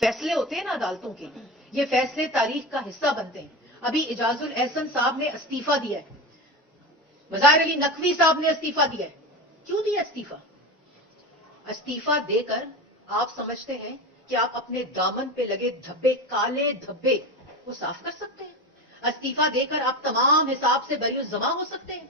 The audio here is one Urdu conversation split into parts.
فیصلے ہوتے ہیں نا عدالتوں کے، یہ فیصلے تاریخ کا حصہ بنتے ہیں. ابھی اعجاز الاحسن صاحب نے استعفیٰ دیا ہے، مظاہر علی نقوی صاحب نے استعفیٰ دیا ہے. کیوں دیا استعفیٰ؟ استعفیٰ دے کر آپ سمجھتے ہیں کہ آپ اپنے دامن پہ لگے دھبے، کالے دھبے وہ صاف کر سکتے ہیں؟ استعفیٰ دے کر آپ تمام حساب سے بری الزما ہو سکتے ہیں؟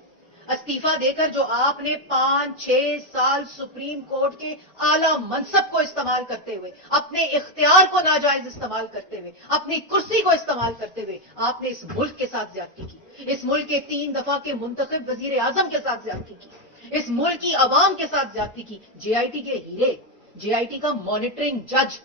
استعفیٰ دے کر جو آپ نے 5-6 سال سپریم کورٹ کے اعلیٰ منصب کو استعمال کرتے ہوئے، اپنے اختیار کو ناجائز استعمال کرتے ہوئے، اپنی کرسی کو استعمال کرتے ہوئے آپ نے اس ملک کے ساتھ زیادتی کی، اس ملک کے 3 دفعہ کے منتخب وزیر اعظم کے ساتھ زیادتی کی، اس ملک کی عوام کے ساتھ زیادتی کی. جے آئی ٹی کے ہیرے، جے آئی ٹی کا مانیٹرنگ جج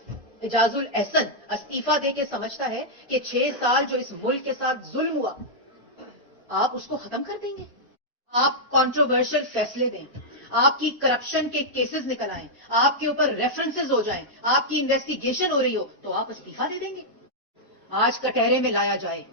اعجاز الاحسن استعفیٰ دے کے سمجھتا ہے کہ 6 سال جو اس ملک کے ساتھ ظلم ہوا آپ اس کو ختم کر دیں گے؟ آپ کانٹروورشل فیصلے دیں، آپ کی کرپشن کے کیسز نکل آئیں، آپ کے اوپر ریفرنسز ہو جائیں، آپ کی انویسٹیگیشن ہو رہی ہو تو آپ استعفیٰ دے دیں گے؟ آج کٹہرے میں لایا جائے،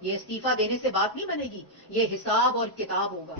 یہ استعفیٰ دینے سے بات نہیں بنے گی، یہ حساب اور کتاب ہوگا،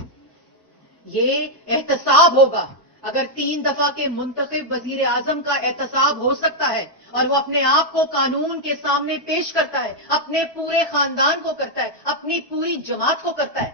یہ احتساب ہوگا. اگر 3 دفعہ کے منتخب وزیر اعظم کا احتساب ہو سکتا ہے اور وہ اپنے آپ کو قانون کے سامنے پیش کرتا ہے، اپنے پورے خاندان کو کرتا ہے، اپنی پوری جماعت کو کرتا ہے،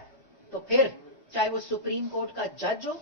تو پھر چاہے وہ سپریم کورٹ کا جج ہو،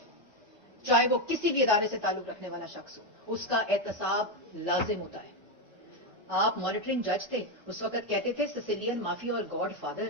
چاہے وہ کسی بھی ادارے سے تعلق رکھنے والا شخص ہو، اس کا احتساب لازم ہوتا ہے. آپ مانیٹرنگ جج تھے، اس وقت کہتے تھے سسیلین مافیا اور گاڈ فادر.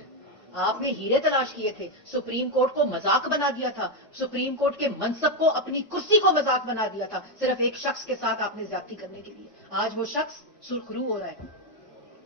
آپ نے ہیرے تلاش کیے تھے، سپریم کورٹ کو مذاق بنا دیا تھا، سپریم کورٹ کے منصب کو، اپنی کرسی کو مذاق بنا دیا تھا، صرف ایک شخص کے ساتھ آپ نے زیادتی کرنے کے لیے. آج وہ شخص سرخرو ہو رہا ہے.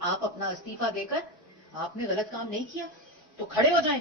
آپ اپنا استعفیٰ دے کر آپ نے غلط کام نہیں کیا تو کھڑے ہو جائیں.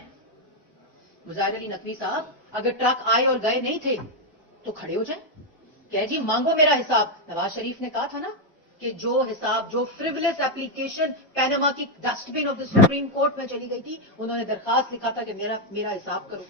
مظاہر علی نقوی صاحب اگر ٹرک آئے اور گئے نہیں تھے تو کھڑے ہو جائیں، کہ جی مانگو میرا حساب. نواز شریف نے کہا تھا نا کہ جو حساب، جو فریولس اپلیکیشن پیناما کی dustbin of the supreme court میں چلی گئی تھی، انہوں نے درخواست لکھا تھا کہ میرا حساب کرو،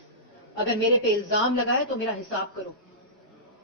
اگر میرے پہ الزام لگائے تو میرا حساب کرو.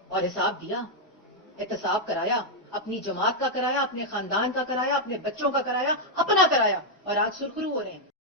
اور حساب دیا، احتساب کرایا، اپنی جماعت کا کرایا، اپنے خاندان کا کرایا، اپنے بچوں کا کرایا، اپنا کرایا، اور آج سرخرو ہو رہے ہیں.